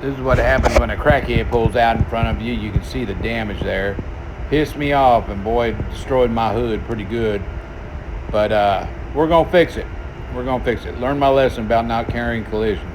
This is what happens when a crackhead pulls out in front of you. You can see the damage there. Pissed me off, and boy, destroyed my hood pretty good. But we're gonna fix it. We're gonna fix it. Learn my lesson about not carrying collision.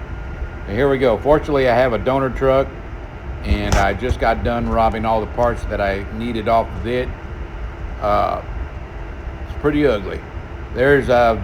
And here we go. Fortunately, I have a donor truck, and I just got done robbing all the parts that I needed off of it. It's pretty ugly. There's a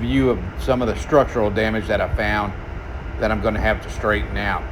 view of some of the structural damage that I found that I'm going to have to straighten out.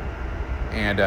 And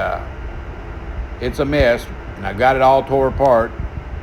it's a mess, and I got it all tore apart,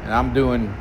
and I'm doing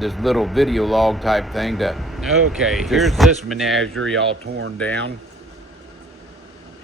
this little video log type thing to... Okay, here's this menagerie all torn down.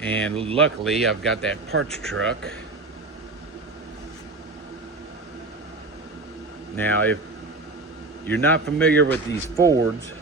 And luckily, I've got that parts truck. Now, if you're not familiar with these Fords,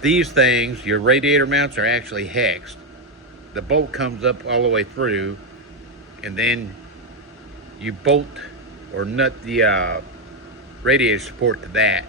these things, your radiator mounts are actually hexed. The bolt comes up all the way through, and then you bolt or nut the radiator support to that.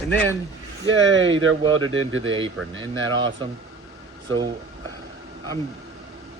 And then, yay, they're welded into the apron. Isn't that awesome? So I'm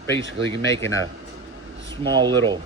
basically making a small little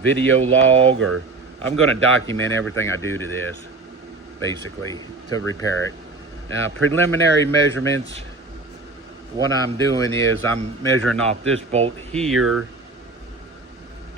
video log, or I'm going to document everything I do to this, basically, to repair it. Now, preliminary measurements, what I'm doing is I'm measuring off this bolt here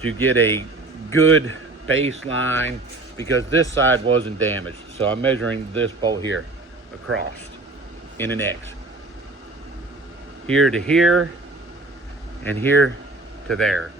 to get a good baseline, because this side wasn't damaged. So I'm measuring this bolt here across in an X. Here to here, and here to there.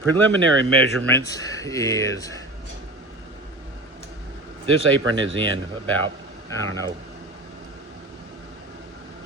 Preliminary measurements is this apron is in about, I don't know,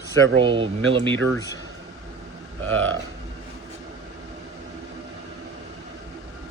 several millimeters.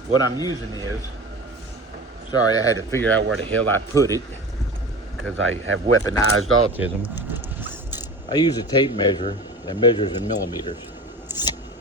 What I'm using is, sorry, I had to figure out where the hell I put it because I have weaponized autism. I use a tape measure that measures in millimeters.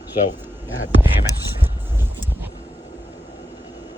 So, god damn it.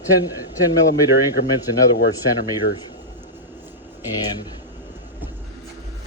10 millimeter increments, in other words, centimeters. And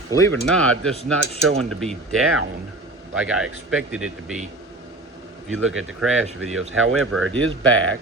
believe it or not, this is not showing to be down like I expected it to be if you look at the crash videos. However, it is back,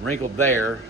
wrinkled there,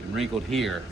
and wrinkled here.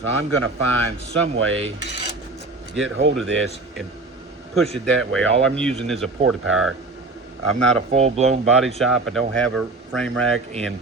So I'm gonna find some way to get hold of this and push it that way. All I'm using is a porta power. I'm not a full-blown body shop. I don't have a frame rack, and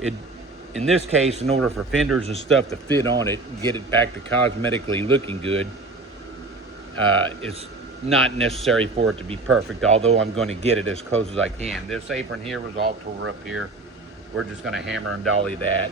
in this case, in order for fenders and stuff to fit on it and get it back to cosmetically looking good, it's not necessary for it to be perfect, although I'm going to get it as close as I can. This apron here was all tore up here. We're just going to hammer and dolly that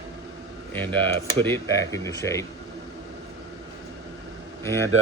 and put it back into shape. And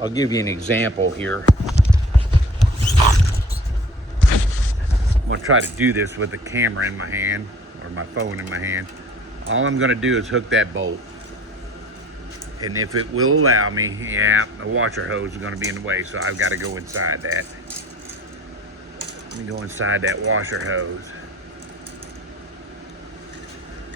I'll give you an example here. I'm gonna try to do this with the camera in my hand, or my phone in my hand. All I'm gonna do is hook that bolt. And if it will allow me, yeah, the washer hose is gonna be in the way, so I've gotta go inside that. Let me go inside that washer hose.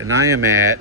And I am at,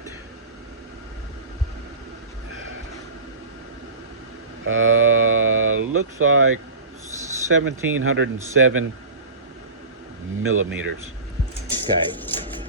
looks like 1,707 millimeters. Okay,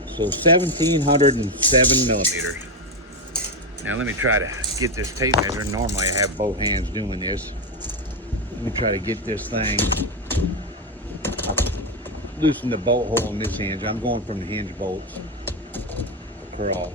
so 1,707 millimeters. Now let me try to get this tape measure. Normally I have both hands doing this. Let me try to get this thing. I'll loosen the bolt hole on this hinge. I'm going from the hinge bolts across.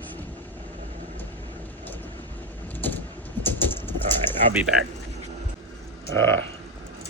All right, I'll be back.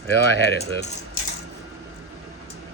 Well, I had it hooked.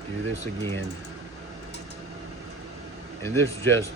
Do this again. And this is just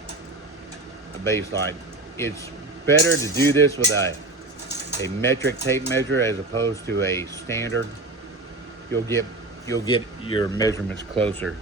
a baseline. It's better to do this with a metric tape measure as opposed to a standard. You'll get your measurements closer.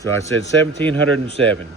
So I said 1,707.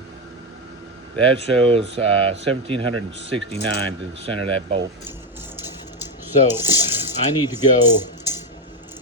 That shows 1,769 to the center of that bolt. So I need to go.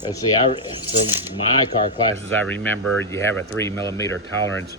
Let's see, from my car classes, I remember you have a 3 millimeter tolerance.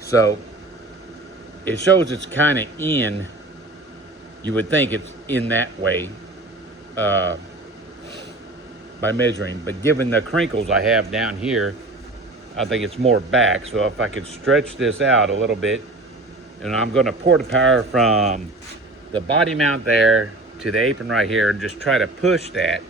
So it shows it's kind of in You would think it's in that way uh, by measuring, but given the crinkles I have down here, I think it's more back. So if I could stretch this out a little bit, and I'm going to pour the power from the body mount there to the apron right here and just try to push that.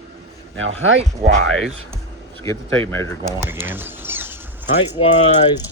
Now height wise, let's get the tape measure going again. Height wise,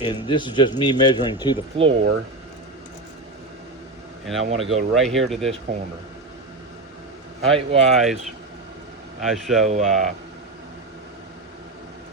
and this is just me measuring to the floor, and I want to go right here to this corner. Height wise, I show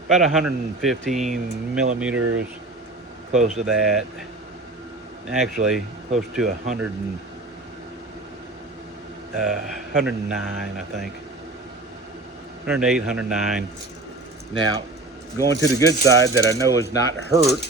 about 115 millimeters, close to that. Actually, close to 109, I think. 108, 109. Now, going to the good side that I know is not hurt,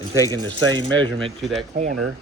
and taking the same measurement to that corner,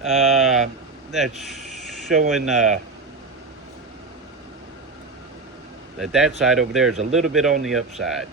that's showing that side over there is a little bit on the upside.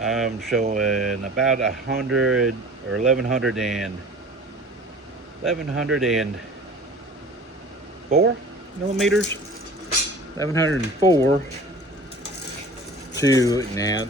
I'm showing about 100 or 1104 millimeters. 1104 to, now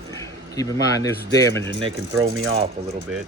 keep in mind this is damaged and it can throw me off a little bit,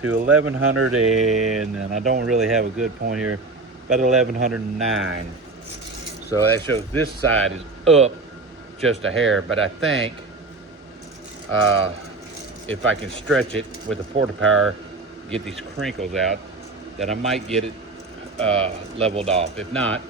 to 1100 and I don't really have a good point here, about 1109. So that shows this side is up just a hair, but I think if I can stretch it with the porta power, get these crinkles out, that I might get it leveled off. If not,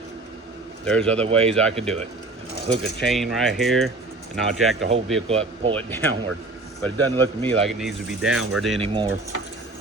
there's other ways I can do it. I'll hook a chain right here and I'll jack the whole vehicle up, pull it downward. But it doesn't look to me like it needs to be downward anymore.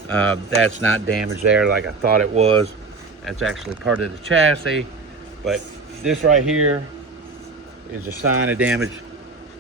That's not damaged there like I thought it was. That's actually part of the chassis. But this right here is a sign of damage,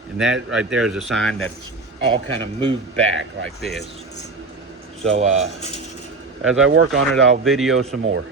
and that right there is a sign that's all kind of moved back like this. So as I work on it, I'll video some more.